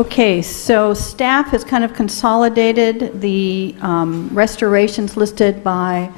Okay, so staff has kind of consolidated the restorations listed by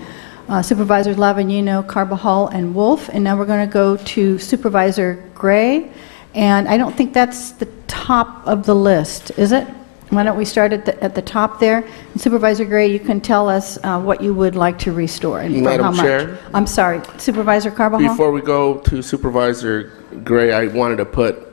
Supervisors Lavanino, Carbajal, and Wolf, and now we're going to go to Supervisor Gray, and I don't think that's the top of the list, is it? Why don't we start at the top there? And Supervisor Gray, you can tell us what you would like to restore and for how much. Madam Chair? I'm sorry, Supervisor Carbajal? Before we go to Supervisor Gray, I wanted to put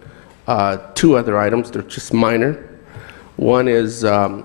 two other items. They're just minor. One is I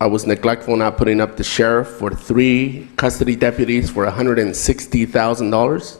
was neglectful not putting up the sheriff for 3 custody deputies for $160,000,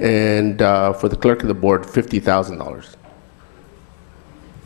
and for the clerk of the board, $50,000.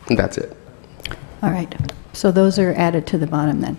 And that's it. All right, so those are added to the bottom then.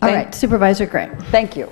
All right, Supervisor Gray. Thank you.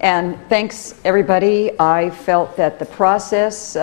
And thanks, everybody. I felt that the process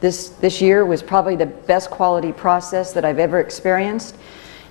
this year was probably the best quality process that I've ever experienced.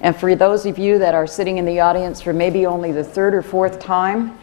And for those of you that are sitting in the audience for maybe only the 3rd or 4th time,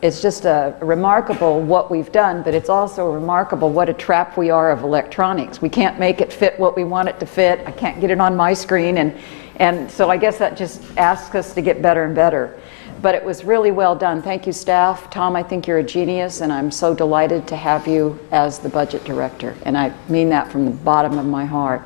it's just remarkable what we've done, but it's also remarkable what a trap we are of electronics. We can't make it fit what we want it to fit. I can't get it on my screen, and so I guess that just asks us to get better and better. But it was really well done. Thank you, staff. Tom, I think you're a genius, and I'm so delighted to have you as the budget director, and I mean that from the bottom of my heart.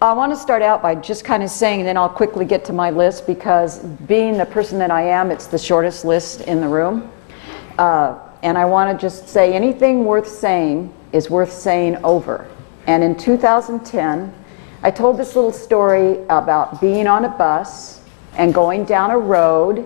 I want to start out by just kind of saying, and then I'll quickly get to my list, because being the person that I am, it's the shortest list in the room. And I want to just say anything worth saying is worth saying over. And in 2010, I told this little story about being on a bus and going down a road,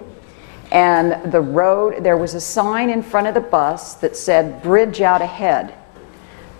and the road, there was a sign in front of the bus that said, "Bridge out ahead."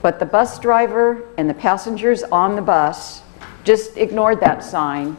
But the bus driver and the passengers on the bus just ignored that sign,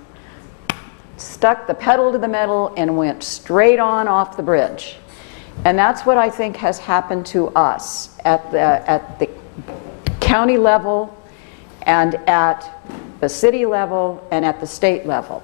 stuck the pedal to the metal, and went straight on off the bridge. And that's what I think has happened to us at the county level, and at the city level, and at the state level.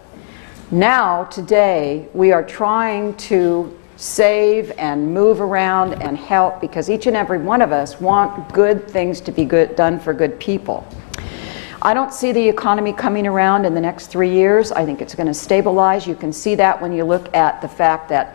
Now, today, we are trying to save and move around and help, because each and every one of us want good things to be done for good people. I don't see the economy coming around in the next 3 years. I think it's going to stabilize. You can see that when you look at the fact that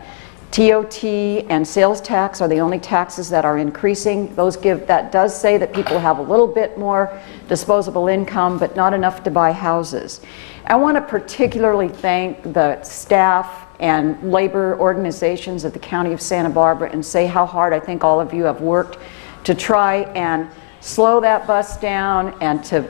TOT and sales tax are the only taxes that are increasing. That does say that people have a little bit more disposable income, but not enough to buy houses. I want to particularly thank the staff and labor organizations of the County of Santa Barbara and say how hard I think all of you have worked to try and slow that bus down and to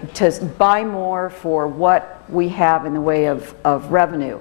buy more for what we have in the way of revenue.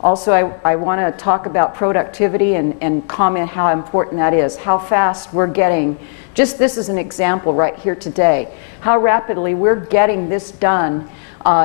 Also, I want to talk about productivity and comment how important that is, how fast we're getting. Just this is an example right here today, how rapidly we're getting this done.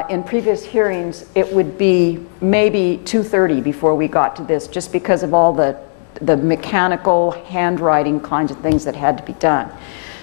In previous hearings, it would be maybe 2:30 before we got to this, just because of all the mechanical handwriting kinds of things that had to be done.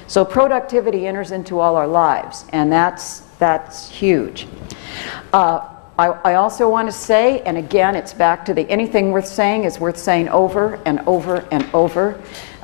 So productivity enters into all our lives, and that's huge. I also want to say, and again, it's back to the anything worth saying is worth saying over and over and over.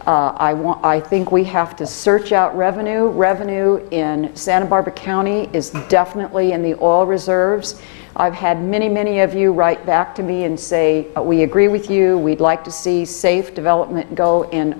I think we have to search out revenue. Revenue in Santa Barbara County is definitely in the oil reserves. I've had many of you write back to me and say, we agree with you. We'd like to see safe development go in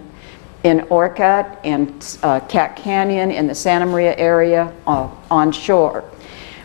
Orcutt and Cat Canyon in the Santa Maria area onshore.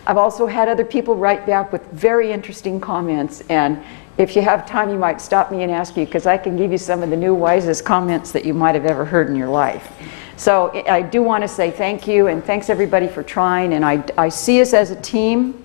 I've also had other people write back with very interesting comments, and if you have time, you might stop me and ask you, because I can give you some of the new wisest comments that you might have ever heard in your life. So I do want to say thank you, and thanks everybody for trying, and I see us as a team,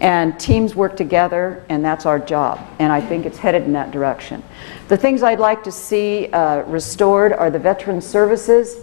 and teams work together, and that's our job, and I think it's headed in that direction. The things I'd like to see restored are the veteran services.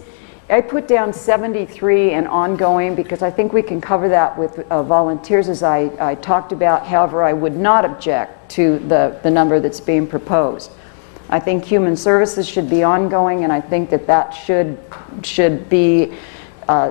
I put down 73 and ongoing because I think we can cover that with volunteers, as I talked about. However, I would not object to the number that's being proposed. I think human services should be ongoing, and I think that should be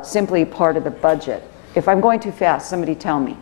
simply part of the budget. If I'm going too fast, somebody tell me.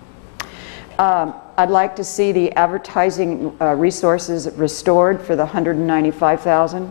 I'd like to see the advertising resources restored for the $195,000,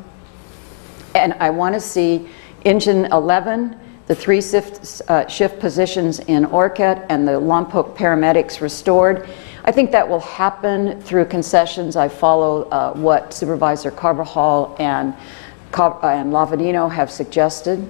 and I want to see Engine 11 the 3 shift positions in Orcutt, and the Lompoc paramedics restored. I think that will happen through concessions. I follow what Supervisor Carbajal and Lavanino have suggested.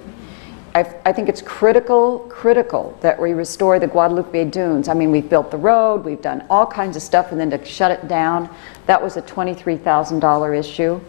I think it's critical that we restore the Guadalupe Dunes. I mean, we've built the road, we've done all kinds of stuff, and then to shut it down, that was a $23,000 issue.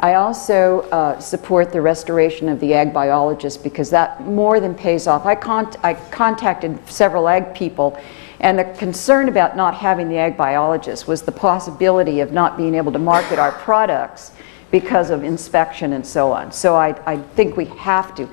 I also support the restoration of the ag biologist, because that more than pays off. I contacted several ag people, and the concern about not having the ag biologist was the possibility of not being able to market our products because of inspection and so on. So I think we have to.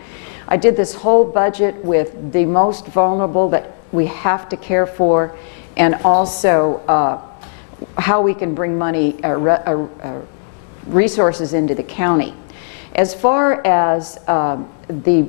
I did this whole budget with the most vulnerable that we have to care for, and also how we can bring money, resources into the county. As far as the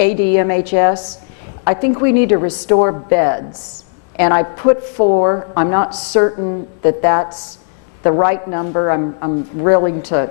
ADMHS, I think we need to restore beds, and I put 4. I'm not certain that that's the right number. I'm willing to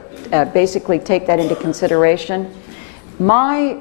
basically take that into consideration. My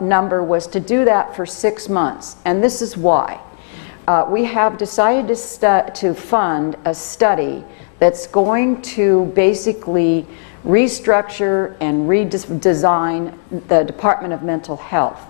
number was to do that for 6 months, and this is why. We have decided to fund a study that's going to basically restructure and redesign the Department of Mental Health.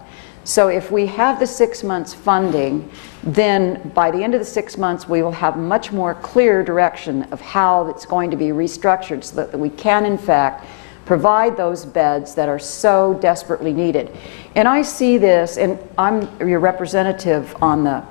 So if we have the 6 months funding, then by the end of the 6 months we will have much more clear direction of how it's going to be restructured, so that we can in fact provide those beds that are so desperately needed. And I see this, and I'm your representative on the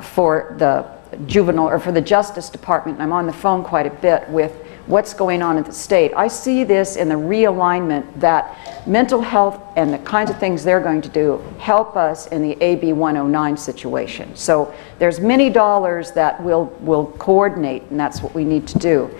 for the juvenile, or for the Justice Department. I'm on the phone quite a bit with what's going on at the state. I see this in the realignment that mental health and the kinds of things they're going to do help us in the AB 109 situation. So there's many dollars that will coordinate, and that's what we need to do.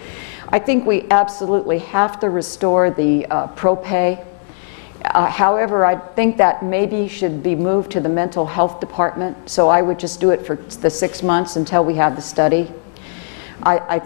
I think we absolutely have to restore the pro-pay. However, I think that maybe should be moved to the mental health department, so I would just do it for the 6 months until we have the study. I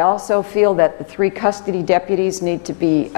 also feel that the 3 custody deputies need to be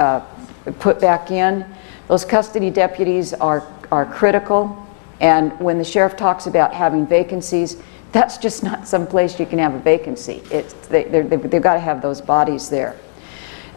put back in. Those custody deputies are critical, and when the sheriff talks about having vacancies, that's just not some place you can have a vacancy. They've got to have those bodies there.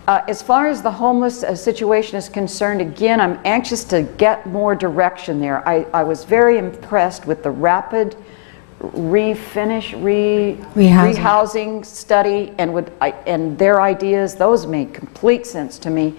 As far as the homeless situation is concerned, again, I'm anxious to get more direction there. I was very impressed with the rapid rehousing study, and their ideas. Those made complete sense to me.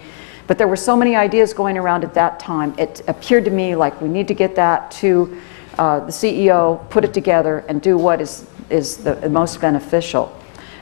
But there were so many ideas going around at that time. It appeared to me like we need to get that to the CEO, put it together, and do what is the most beneficial.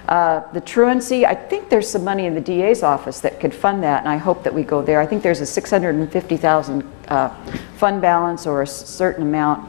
The truancy, I think there's some money in the DA's office that could fund that, and I hope that we go there. I think there's a $650,000 fund balance, or a certain amount.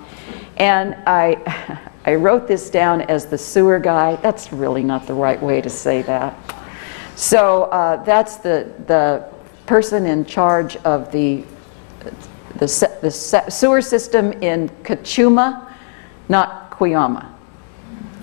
And I wrote this down as the sewer guy. That's really not the right way to say that. So that's the person in charge of the sewer system in Kachuma, not Cuyama.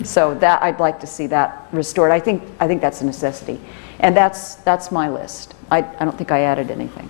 So that, I'd like to see that restored. I think that's a necessity, and that's my list. I don't think I added anything.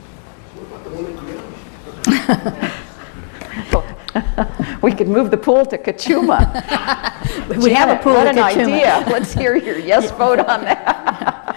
We could move the pool to Kachuma. We have a pool what at an Kachuma. idea. Let's hear your yes vote on that.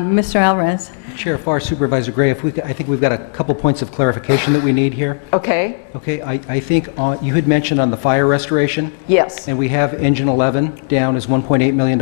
Mr. Alvarez. Chair Farr, Supervisor Gray, I think we've got a couple points of clarification that we need here. Okay. Okay, I think you had mentioned on the fire restoration. Yes. And we have engine 11 down as $1.8 million.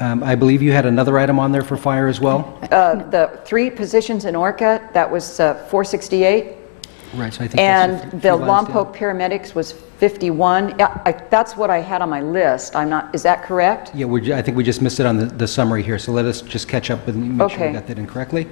I believe you had another item on there for fire as well. The 3 positions in Orcutt, that was 468. Right, so I think And that's a few the lines down. Lompoc paramedics was 51. Yeah, that's what I had on my list. I'm not, is that correct? Yeah, I think we just missed it on the summary here, so let us just catch up and make sure we Okay. got that in correctly.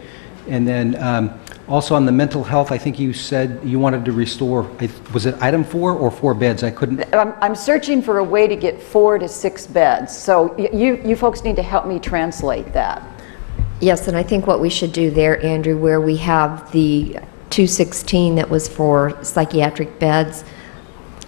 And then also on the mental health, I think you said you wanted to restore, was it item 4 or 4 beds? I couldn't. I'm searching for a way to get 4 to 6 beds. So you folks need to help me translate that. Yes, and I think what we should do there, Andrew, where we have the 216 that was for psychiatric beds,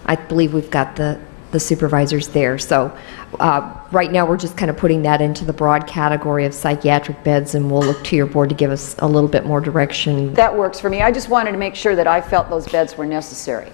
I believe we've got the the supervisors there. So right now, we're just kind of putting that into the broad category of psychiatric beds, and we'll look to your board to give us a little bit more direction. That works for me. I just wanted to make sure that I felt those beds were necessary.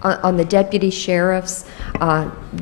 On the deputy sheriffs,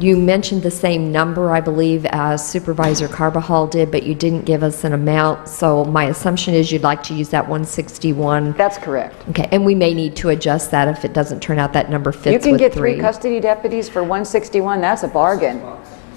you mentioned the same number, I believe, as Supervisor Carbajal did, but you didn't give us an amount. So my assumption is you'd like to use that 161. That's correct. Okay, and we may need to adjust that if it doesn't turn out that number fits. You can with get 3 3 custody deputies for 161. That's a bargain.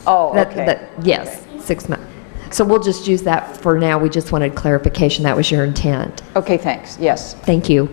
Oh, okay. Yes, 6 months. So we'll just use that for now. We just wanted clarification. That was your intent. Okay, thanks. Yes. Thank you.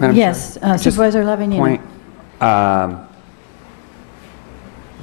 Madam Yes, Chair, just Supervisor Lavignino. point, I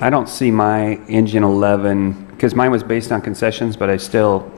don't see my Engine 11, because mine was based on concessions, but I still,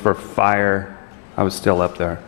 for fire, I was still up there.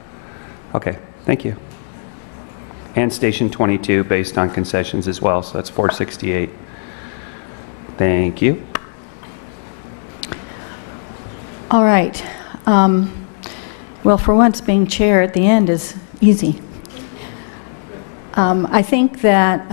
Okay, thank you. And Station 22 based on concessions as well, so that's 468. Thank you. All right. Well, for once, being chair at the end is easy. I think that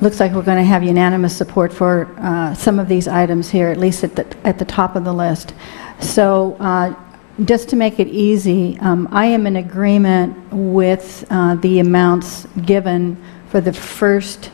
looks like we're going to have unanimous support for some of these items here, at least at the top of the list. So just to make it easy, I am in agreement with the amounts given for the first,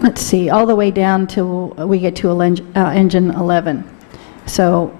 let's see, all the way down till we get to Engine 11. So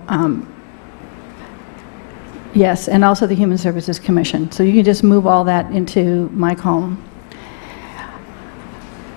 yes, and also the Human Services Commission. So you can just move all that into my column.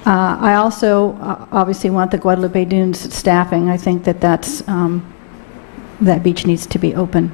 I also obviously want the Guadalupe Dunes staffing. I think that that beach needs to be open.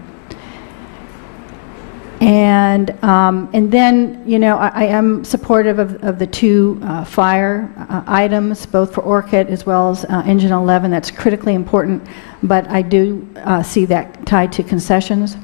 And then, you know, I am supportive of the 2 fire items, both for Orchid as well as Engine 11. That's critically important, but I do see that tied to concessions.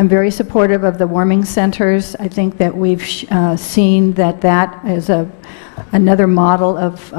I'm very supportive of the warming centers. I think that we've seen that is another model of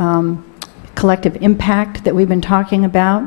collective impact that we've been talking about.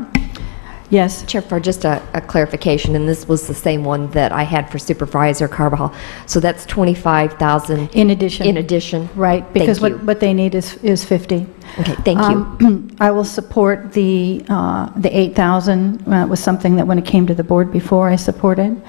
Yes? Chair, for just a clarification, and this was the same one that I had for Supervisor Carbajal. So that's 25,000 In addition. in addition. Right, because Thank you. what they need is 50. Okay, thank you. I will support the 8,000. Was something that when it came to the board before I supported.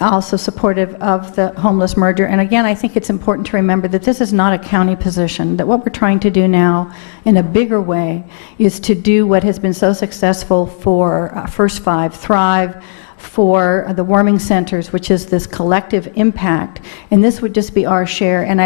Also supportive of the homeless merger. And again, I think it's important to remember that this is not a county position, that what we're trying to do now in a bigger way is to do what has been so successful for First Five, Thrive, for the warming centers, which is this collective impact. And this would just be our share. And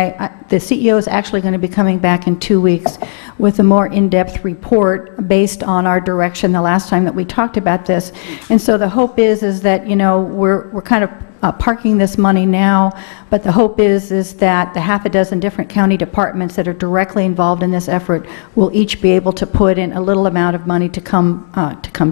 the CEO is actually going to be coming back in 2 weeks with a more in-depth report based on our direction the last time that we talked about this. And so the hope is that, you know, we're kind of parking this money now, but the hope is that the half a dozen different county departments that are directly involved in this effort will each be able to put in a little amount of money to come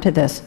to this,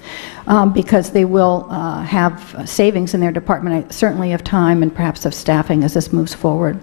because they will have savings in their department, certainly of time and perhaps of staffing as this moves forward.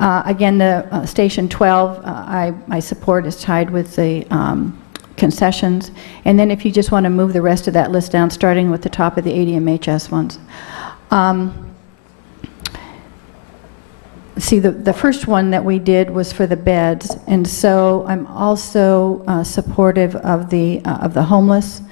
Again, the Station 12, I support is tied with the concessions. And then if you just want to move the rest of that list down, starting with the top of the ADMHS ones. See, the first one that we did was for the beds, and so I'm also supportive of the homeless.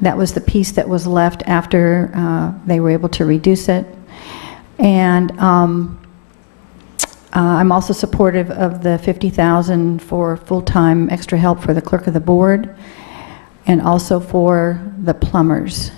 That was the piece that was left after they were able to reduce it. And I'm also supportive of the $50,000 for full-time extra help for the clerk of the board, and also for the plumbers.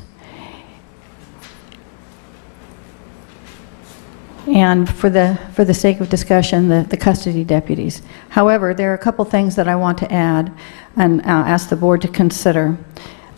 And for the sake of discussion, the custody deputies. However, there are a couple things that I want to add and ask the board to consider.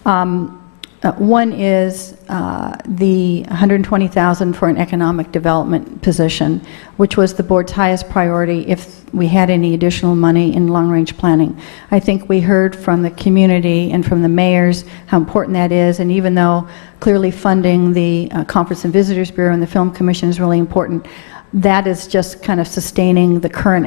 One is the $120,000 for an economic development position, which was the board's highest priority if we had any additional money in long-range planning. I think we heard from the community and from the mayors how important that is, and even though clearly funding the Conference and Visitors Bureau and the Film Commission is really important, that is just kind of sustaining the current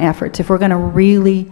efforts. If we're going to really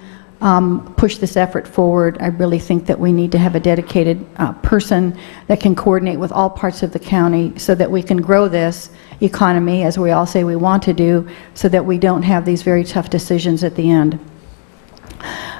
push this effort forward. I really think that we need to have a dedicated person that can coordinate with all parts of the county so that we can grow this economy, as we all say we want to do, so that we don't have these very tough decisions at the end.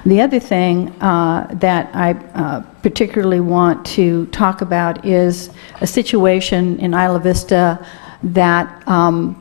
The other thing that I particularly want to talk about is a situation in Isla Vista that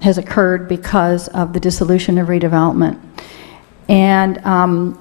has occurred because of the dissolution of redevelopment. And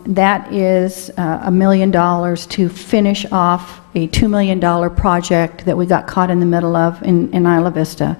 that is $1 million to finish off a $2 million project that we got caught in the middle of in Isla Vista.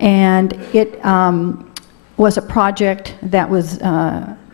And it was a project that was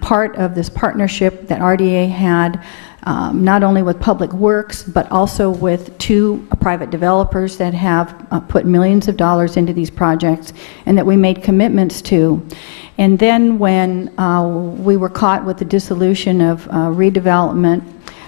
part of this partnership that RDA had, not only with Public Works, but also with 2 private developers that have put millions of dollars into these projects and that we made commitments to. And then when we were caught with the dissolution of redevelopment,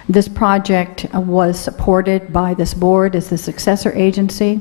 this project was supported by this board as the successor agency.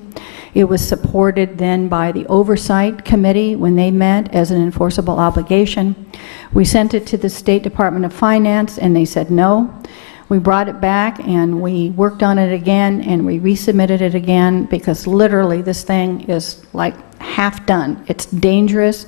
It was supported then by the Oversight Committee when they met as an enforceable obligation. We sent it to the State Department of Finance and they said no. We brought it back and we worked on it again and we resubmitted it again because literally this thing is like half done. It's dangerous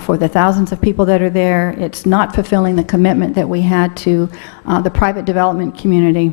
for the thousands of people that are there. It's not fulfilling the commitment that we had to the private development community,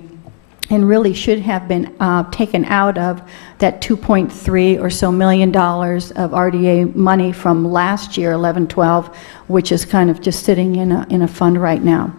and really should have been taken out of that $2.3 or so million of RDA money from last year, 11-12, which is kind of just sitting in a fund right now.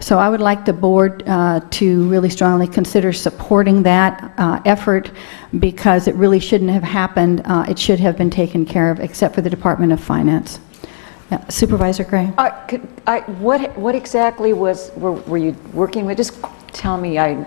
So I would like the board to really strongly consider supporting that effort because it really shouldn't have happened. It should have been taken care of, except for the Department of Finance. Supervisor Gray? What exactly were you working with? Just tell me.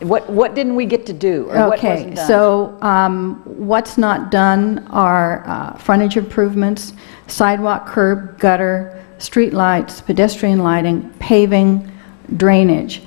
What didn't we get to do, or what wasn't done? So what's not done are frontage improvements, sidewalk, curb, gutter, street lights, pedestrian lighting, paving, drainage.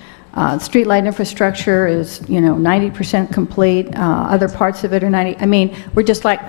Street light infrastructure is, 90% complete. Other parts of it are 90. I mean, we're just like,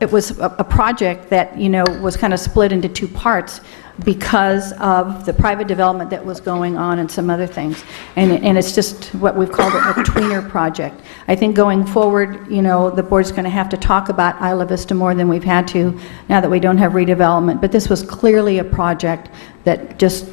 it was a project that, was kind of split into 2 parts because of the private development that was going on and some other things. And it's just what we've called a tweener project. I think going forward, the board's going to have to talk about Isla Vista more than we've had to now that we don't have redevelopment. But this was clearly a project that just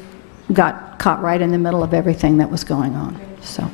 got caught right in the middle of everything that was going on. So,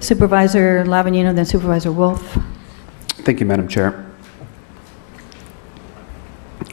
Supervisor Lavanino, then Supervisor Wolf. Thank you, Madam Chair.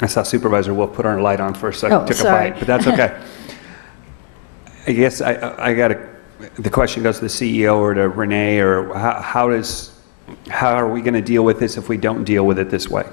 I saw Supervisor Wolf put our light on for a second, took sorry. a bite, but that's okay. I guess the question goes to the CEO or to Renee, or how are we going to deal with this if we don't deal with it this way?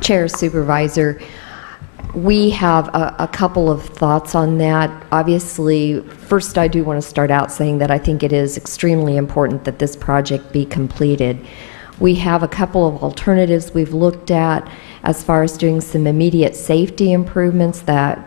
Chair, Supervisor, we have a couple of thoughts on that. Obviously, first I do want to start out saying that I think it is extremely important that this project be completed. We have a couple of alternatives we've looked at as far as doing some immediate safety improvements that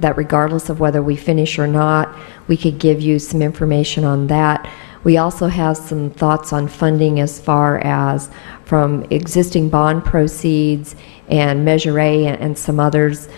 regardless of whether we finish or not, we could give you some information on that. We also have some thoughts on funding as far as from existing bond proceeds and Measure A and some others.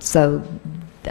So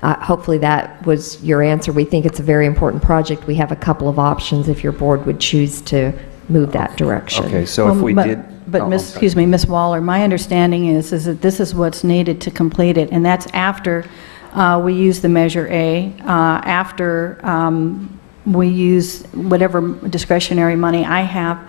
hopefully that was your answer. We think it's a very important project. We have a couple of options if your board would choose to move that direction. Okay, so if we did... But Ms. Waller, my understanding is that this is what's needed to complete it, and that's after we use the Measure A, after we use whatever discretionary money I have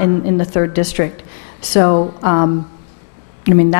in the 3rd district. So, I mean,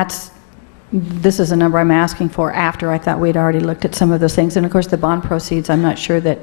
this is a number I'm asking for after I thought we'd already looked at some of those things. And of course, the bond proceeds, I'm not sure that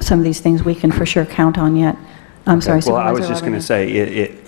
some of these things we can for sure count on yet. I'm sorry, Well, Supervisor I was just going to say,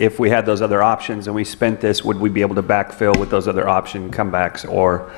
if we had those other options and we spent this, would we be able to backfill with those other option comebacks? Or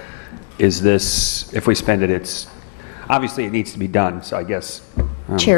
is this, if we spend it, it's, obviously it needs to be done, so I guess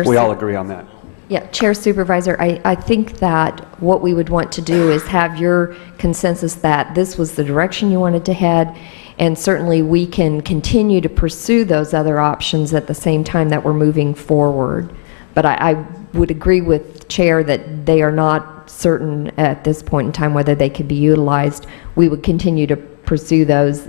we all agree on that. Yeah, Chair, Supervisor, I think that what we would want to do is have your consensus that this was the direction you wanted to head, and certainly we can continue to pursue those other options at the same time that we're moving forward. But I would agree with Chair that they are not certain at this point in time whether they could be utilized. We would continue to pursue those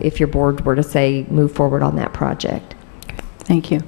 if your board were to say move forward on that project. Thank you.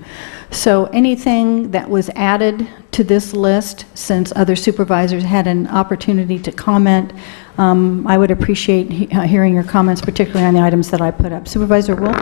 So anything that was added to this list, since other supervisors had an opportunity to comment, I would appreciate hearing your comments, particularly on the items that I put up. Supervisor Wolf?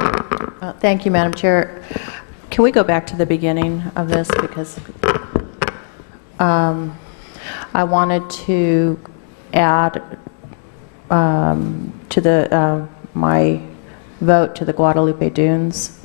Thank you, Madam Chair. Can we go back to the beginning of this, because I wanted to add to the my vote to the Guadalupe Dunes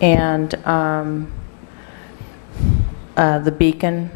and the beacon,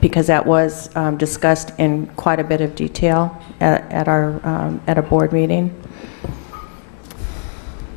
because that was discussed in quite a bit of detail at a board meeting.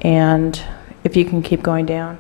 And if you can keep going down.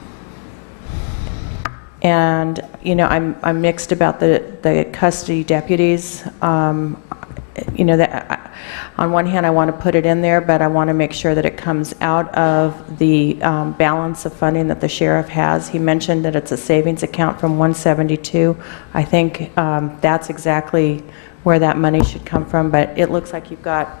And, you know, I'm mixed about the custody deputies. You know, that on one hand, I want to put it in there, but I want to make sure that it comes out of the balance of funding that the sheriff has. He mentioned that it's a savings account from 172. I think that's exactly where that money should come from, but it looks like you've got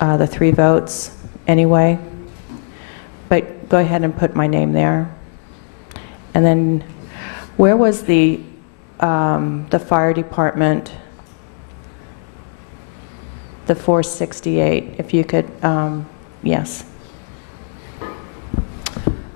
the 3 votes anyway. But go ahead and put my name there. And then where was the fire department? The 468, if you could, yes.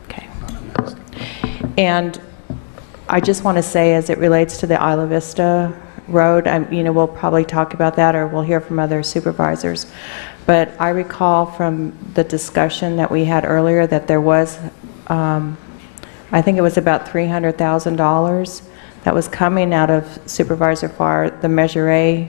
Okay. And I just want to say, as it relates to the Isla Vista Road, you know, we'll probably talk about that, or we'll hear from other supervisors. But I recall from the discussion that we had earlier that there was, I think it was about $300,000 that was coming out of Supervisor Farr, the Measure A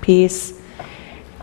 piece,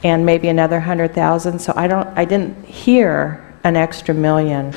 and maybe another 100,000. So I didn't hear an extra million.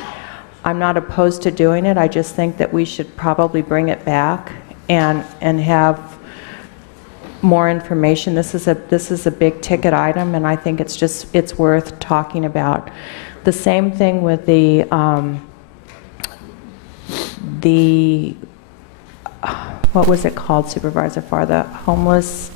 I'm not opposed to doing it. I just think that we should probably bring it back and have more information. This is a big ticket item, and I think it's worth talking about. The same thing with the what was it called, Supervisor Farr, the homeless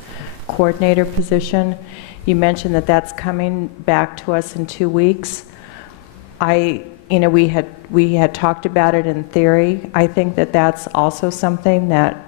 coordinator position. You mentioned that that's coming back to us in 2 weeks. You know, we had talked about it in theory. I think that that's also something that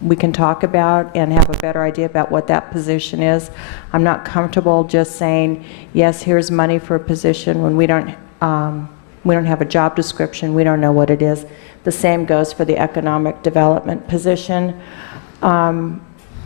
we can talk about and have a better idea about what that position is. I'm not comfortable just saying, yes, here's money for a position when we don't have a job description. We don't know what it is. The same goes for the economic development position.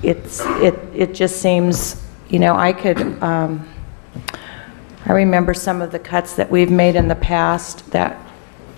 It just seems, you know, I remember some of the cuts that we've made in the past that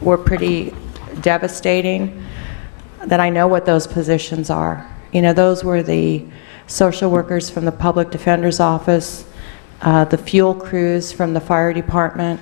were pretty devastating, that I know what those positions are. You know, those were the social workers from the public defender's office, the fuel crews from the fire department,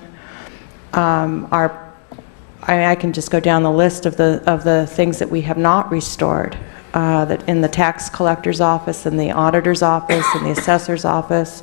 I can just go down the list of the things that we have not restored. That in the tax collector's office, and the auditor's office, and the assessor's office.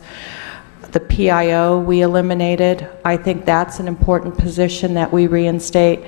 The PIO we eliminated. I think that's an important position that we reinstate.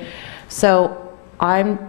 So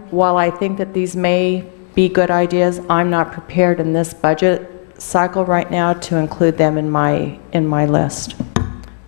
while I think that these may be good ideas, I'm not prepared in this budget cycle right now to include them in my list.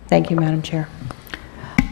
Thank you, Madam Chair.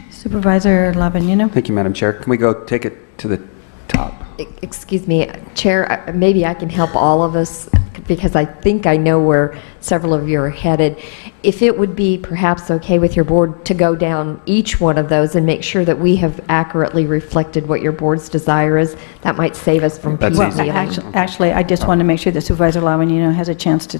Supervisor Lavanino? Thank you, Madam Chair. Can we go take it to the top? Excuse me, Chair, maybe I can help all of us, because I think I know where several of you are headed. If it would be perhaps okay with your board to go down each one of those and make sure that we have accurately reflected what your board's desire is, that might save us from That's easy. Actually, I just want to make sure that Supervisor Lavanino has a chance to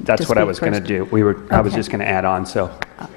That's what I was going to speak do. I was Okay. just going to add on, so.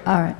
All right.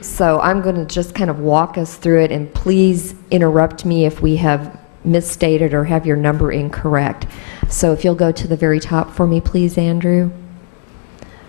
So I'm going to just kind of walk us through it, and please interrupt me if we have misstated or have your number incorrect. So if you'll go to the very top for me, please, Andrew.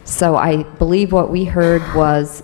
So I believe what we heard was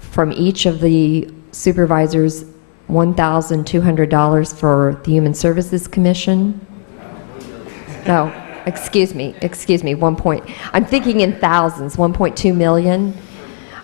from each of the supervisors, $1,200 for the Human Services Commission. No, excuse me, 1 point. I'm thinking in thousands, 1.2 million.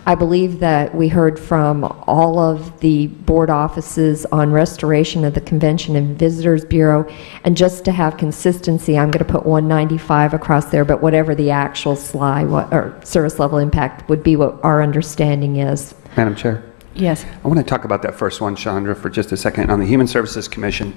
I believe that we heard from all of the board offices on restoration of the Convention and Visitors Bureau, and just to have consistency, I'm going to put 195 across there, but whatever the actual SLI or service level impact would be, what our understanding is. Madam Chair, Yes. I want to talk about that first one, Chandra, for just a second. On the Human Services Commission,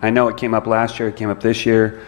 I know it came up last year, it came up this year.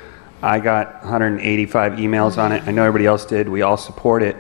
I got 185 emails on it. I know everybody else did. We all support it.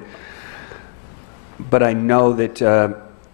But I know that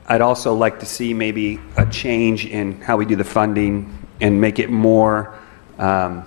I'd also like to see maybe a change in how we do the funding and make it more, I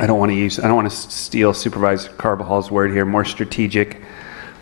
don't want to steal Supervisor Carvajal's word here, more strategic,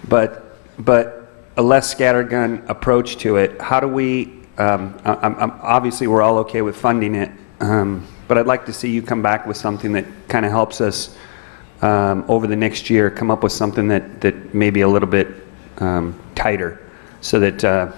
but a less scattergun approach to it. How do we, obviously we're all okay with funding it, but I'd like to see you come back with something that kind of helps us over the next year come up with something that may be a little bit tighter, so that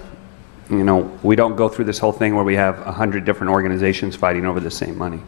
we don't go through this whole thing where we have 100 different organizations fighting over the same money.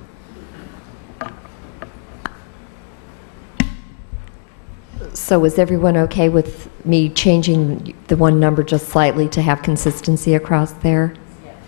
So is everyone okay with me changing the one number just slightly to have consistency across there?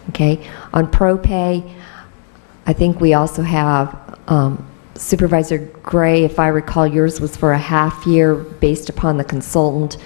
Okay. On pro-pay, I think we also have Supervisor Gray, if I recall, yours was for a half year based upon the consultant.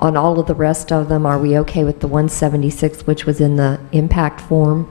On all of the rest of them, are we okay with the 176, which was in the impact form?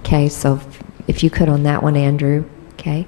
Okay, so if you could on that one, Andrew. Okay.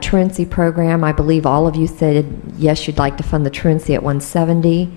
Truancy program, I believe all of you said yes, you'd like to fund the truancy at 170.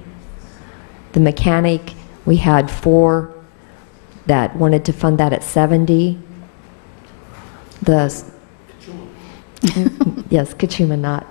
The mechanic, we had 4 that wanted to fund that at 70. The yes, Kachuma, not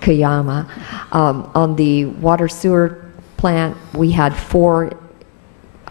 Kuyama. On the water sewer plant, we had 4.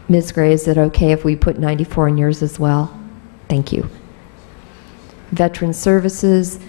Ms. Gray, is it okay if we put 94 in yours as well? Thank you. Veteran services,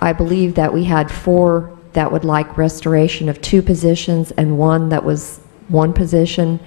I believe that we had 4 that would like restoration of 2 positions and 1 that was 1 position.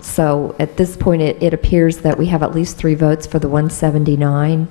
So at this point, it appears that we have at least 3 votes for the 179.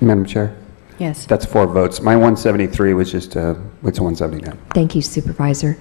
Madam Chair? Yes. That's 4 votes. My 173 was just, it's a 179. Thank you, Supervisor.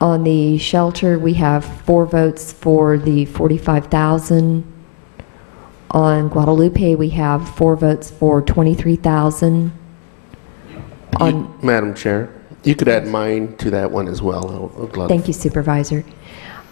On the shelter, we have 4 votes for the 45,000. On Guadalupe, we have 4 votes for 23,000. Madam Chair, you could add mine to that one as well. I'll gladly. Thank you, Supervisor.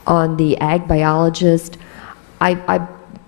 On the ag biologist, I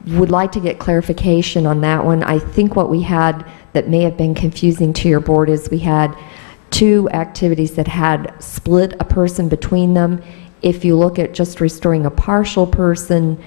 would like to get clarification on that one. I think what we had that may have been confusing to your board is we had 2 activities that had split a person between them. If you look at just restoring a partial person,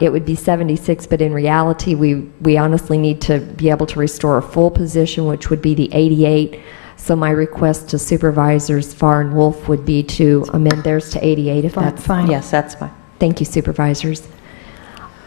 it would be 76, but in reality, we honestly need to be able to restore a full position, which would be the 88. So my request to Supervisors Farr and Wolf would be to amend theirs to 88, if that's fine. Yes, that's fine. Thank you, Supervisors.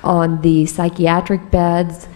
On the psychiatric beds,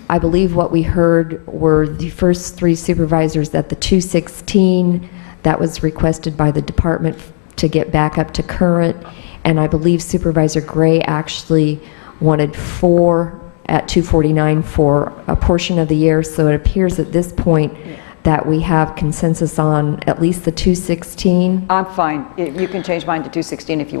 I believe what we heard were the first 3 supervisors at the 216. That was requested by the department to get back up to current. And I believe Supervisor Gray actually wanted 4 at 249 for a portion of the year. So it appears at this point that we have consensus on at least the 216. I'm fine. You can change mine to 216 if you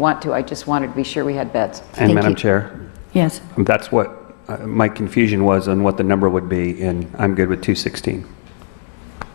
want to. I just wanted to be sure we had beds. And Thank Madam you. Chair, Yes. that's what my confusion was on what the number would be, and I'm good with 216.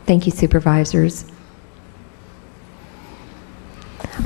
Thank you, Supervisors.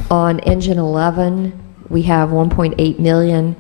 On Engine 11, we have 1.8 million,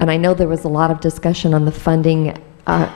and I know there was a lot of discussion on the funding.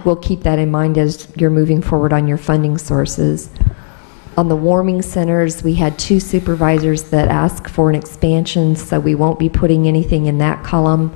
We'll keep that in mind as you're moving forward on your funding sources. On the warming centers, we had 2 supervisors that asked for an expansion, so we won't be putting anything in that column.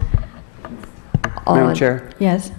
Madam Chair? Yes.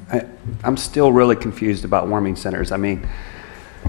I'm still really confused about warming centers. I mean,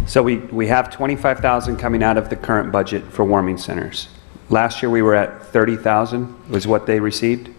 so we have 25,000 coming out of the current budget for warming centers. Last year we were at 30,000 was what they received.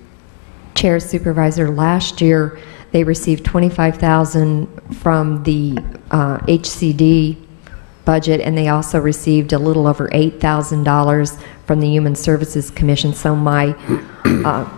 Chair, Supervisor, last year they received 25,000 from the HCD budget, and they also received a little over $8,000 from the Human Services Commission. So my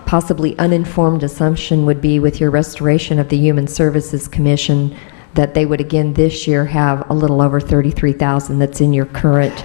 possibly uninformed assumption would be, with your restoration of the Human Services Commission, that they would again this year have a little over 33,000 that's in your current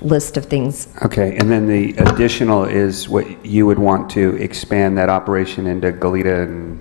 list of things. Okay, and then the additional is what you would want to expand that operation into Goleta and,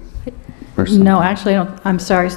or something? No, actually, I'm sorry,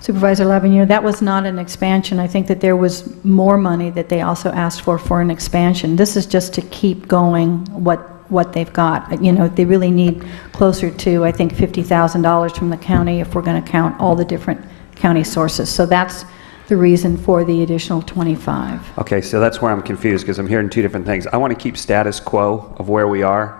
Supervisor Lavigno, that was not an expansion. I think that there was more money that they also asked for an expansion. This is just to keep going what they've got. You know, they really need closer to, I think, $50,000 from the county if we're going to count all the different county sources. So that's the reason for the additional 25. Okay, so that's where I'm confused, because I'm hearing two different things. I want to keep status quo of where we are,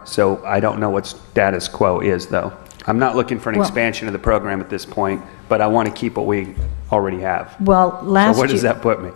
so I don't know what status quo is, though. I'm not looking for an expansion of the program at this point, but I want to keep what we already have. Well, last So where does year, that put me?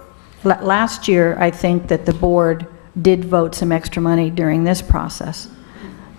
last year, I think that the board did vote some extra money during this process,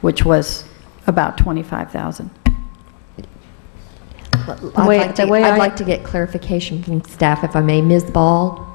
which was about 25,000. I'd like to get clarification from staff, if I may. Ms. Ball?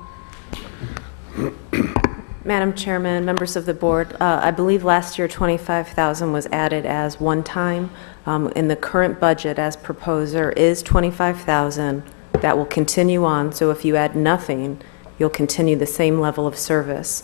Madam Chairman, members of the board, I believe last year 25,000 was added as one time. In the current budget as proposer is 25,000. That will continue on, so if you add nothing, you'll continue the same level of service,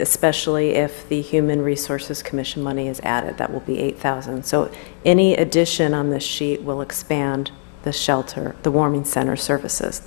especially if the Human Resources Commission money is added. That will be 8,000. So any addition on this sheet will expand the shelter, the warming center services,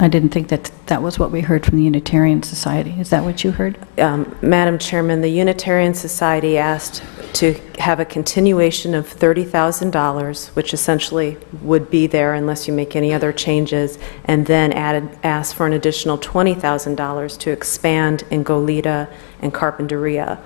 I didn't think that was what we heard from the Unitarian Society. Is that what you heard? Madam Chairman, the Unitarian Society asked to have a continuation of $30,000, which essentially would be there unless you make any other changes, and then asked for an additional $20,000 to expand in Goleta and Carpinteria,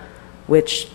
which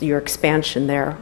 your expansion there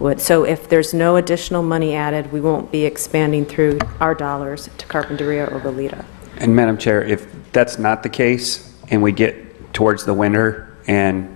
would. So if there's no additional money added, we won't be expanding through our dollars to Carpinteria or Goleta. And Madam Chair, if that's not the case and we get towards the winter, and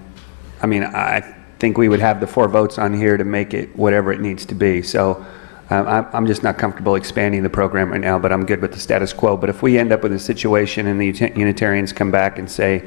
I mean, I think we would have the 4 votes on here to make it whatever it needs to be. So I'm just not comfortable expanding the program right now, but I'm good with the status quo. But if we end up with a situation and the Unitarians come back and say,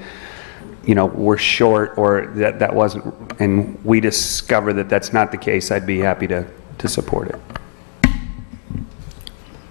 you know, we're short, or that wasn't, and we discover that that's not the case, I'd be happy to support it.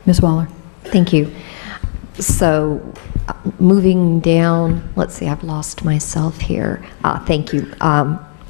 Ms. Waller. Thank you. So moving down, let's see, I've lost myself here. Thank you.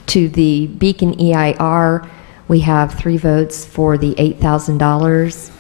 To the Beacon EIR, we have 3 votes for the $8,000.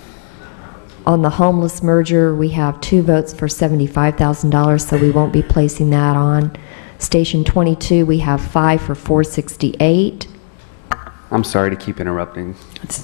On the homeless merger, we have 2 votes for $75,000, so we won't be placing that on. Station 22, we have 5 for $468. I'm sorry to keep interrupting.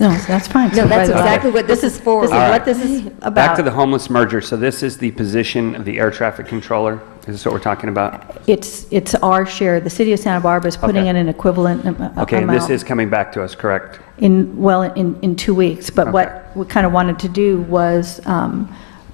No, that's fine. No, that's exactly what this is for. This is what this is about. Back to the homeless merger. So this is the position of the air traffic controller. Is this what we're talking about? It's our share. The city of Santa Barbara is putting Okay. in an equivalent amount. Okay, and this is coming back to us, correct? in 2 weeks. But Okay. what we kind of wanted to do was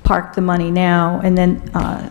park the money now, and then I'd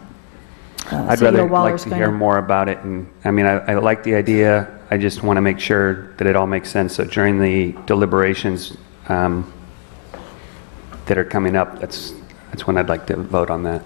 CEO rather like Waller's to going hear more about it, and I mean, I like the idea. I just want to make sure that it all makes sense. So during the deliberations that are coming up, that's when I'd like to vote on that.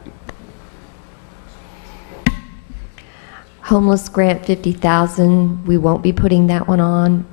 Homeless grant, 50,000. We won't be putting that one on.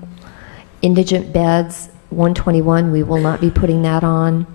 Indigent beds, 121. We will not be putting that on.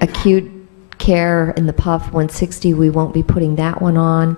Acute care in the PUF, 160. We won't be putting that one on.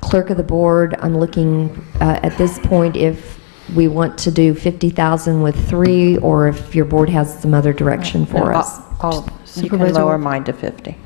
Clerk of the board, I'm looking at this point if we want to do 50,000 with 3, or if your board has some other direction for us. You can Supervisor lower Wolf? mine to 50.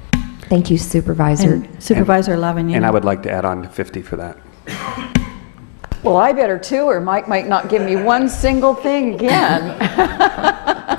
Thank you, Supervisor. And Supervisor Lavigno. And I would like to add on to 50 for that. Well, I better too, or Mike might not give me one single thing again.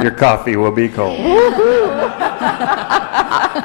Your coffee will be cold.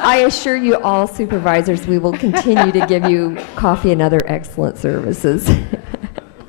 I assure you all supervisors, we will continue to give you coffee and other excellent services.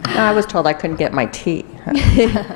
I was told I couldn't get my tea.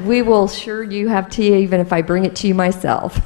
We will sure you have tea even if I bring it to you myself.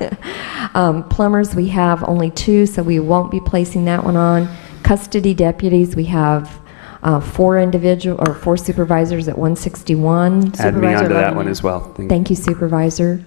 Plumbers, we have only 2, so we won't be placing that one on. Custody deputies, we have 4 supervisors at 161. Add me Supervisor onto that Lavigno. one as well. Thank you, Supervisor.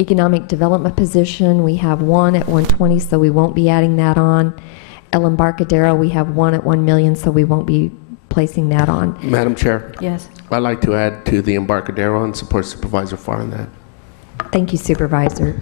Economic development position, we have 1 at 120, so we won't be adding that on. El Embarcadero, we have 1 at 1 million, so we won't be placing that on. Madam Chair, Yes. I'd like to add to the Embarcadero and support Supervisor Farr on that. Thank you, Supervisor.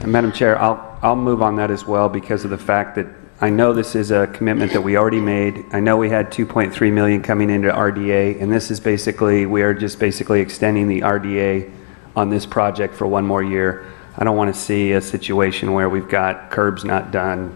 And Madam Chair, I'll move on that as well because of the fact that I know this is a commitment that we already made. I know we had 2.3 million coming into RDA, and this is basically, we are just basically extending the RDA on this project for one more year. I don't want to see a situation where we've got curbs not done,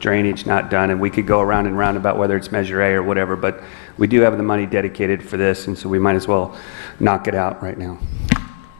drainage not done, and we could go around and round about whether it's Measure A or whatever, but we do have the money dedicated for this, and so we might as well knock it out right now.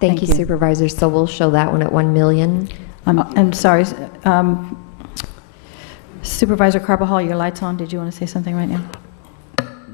Thank you, Supervisor. So we'll show that one at 1 million. I'm sorry, Supervisor Carbajal, your light's on. Did you want to say something right now?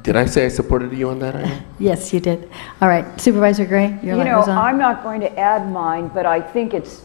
Did I say I supported you on that item? Yes, you did. All right, Supervisor Gray, your light was on. I'm not going to add mine, but I think it's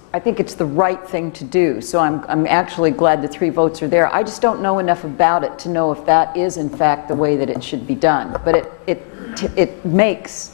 the right thing to do. So I'm actually glad the 3 votes are there. I just don't know enough about it to know if that is in fact the way that it should be done. But it makes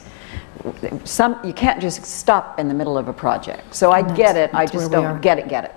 some, you can't just stop in the middle of a project. So I get it. I just don't get it.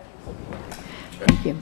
Thank you.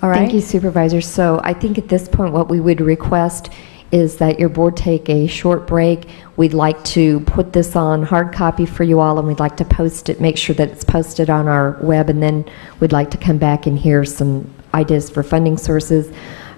All right. Thank you, Supervisor. So I think at this point what we would request is that your board take a short break. We'd like to put this on hard copy for you all, and we'd like to post it, make sure that it's posted on our web, and then we'd like to come back and hear some ideas for funding sources.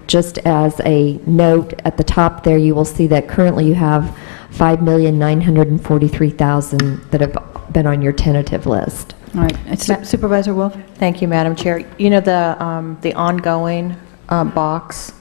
Just as a note, at the top there, you will see that currently you have $5,943,000 that have been on your tentative list. All right, Supervisor Wolf? Thank you, Madam Chair. You know, the ongoing box,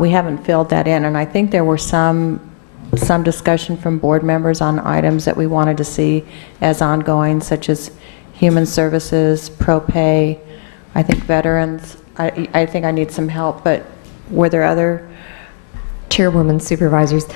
we haven't filled that in, and I think there were some discussion from board members on items that we wanted to see as ongoing, such as human services, pro pay, I think veterans. I think I need some help, but were there other? Chairwoman, Supervisors,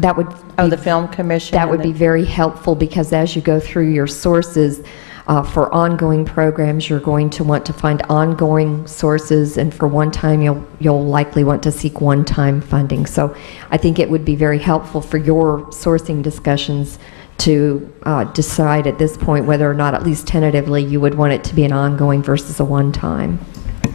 that would Oh, the Film Commission? That would be very helpful, because as you go through your sources for ongoing programs, you're going to want to find ongoing sources, and for one time you'll likely want to seek one-time funding. So I think it would be very helpful for your sourcing discussions to decide at this point whether or not, at least tentatively, you would want it to be an ongoing versus a one-time.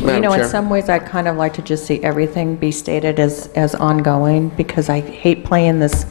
Well, you know, Madam in Chair. some ways, I'd kind of like to just see everything be stated as ongoing, because I hate playing this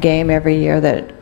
game every year that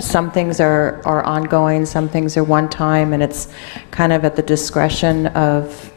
some things are ongoing, some things are one time, and it's kind of at the discretion of,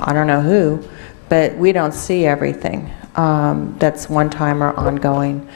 I don't know who, but we don't see everything that's one time or ongoing.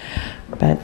But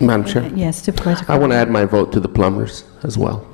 Madam Chair, Yes, Supervisor. I want to add my vote to the plumbers as well.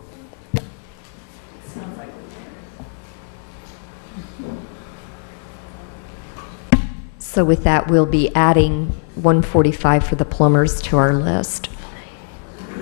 So with that, we'll be adding 145 for the plumbers to our list.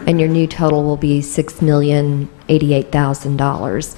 And your new total will be $6,088,000.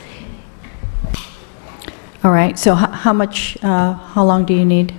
All right, so how long do you need?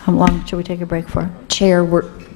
How long should we take a break for? Chair,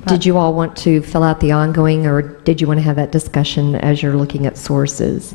did you all want to fill out the ongoing, or did you want to have that discussion as you're looking at sources?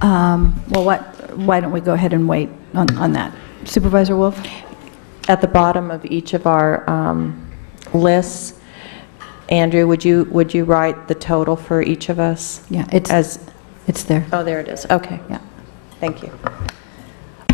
Well, why don't we go ahead and wait on that? Supervisor Wolf? at the bottom of each of our lists, Andrew, would you write the total for each of us? Yeah, As, it's there. oh, there it is. Okay. Yeah. Thank you.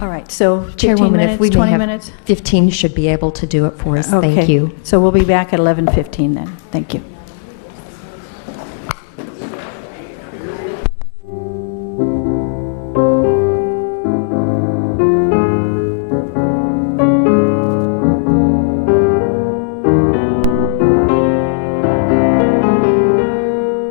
All right, so 15 Chairwoman, if minutes, we may 20 have minutes? 15 should be able to do it for us. Okay. Thank you. So we'll be back at 11:15 then. Thank you.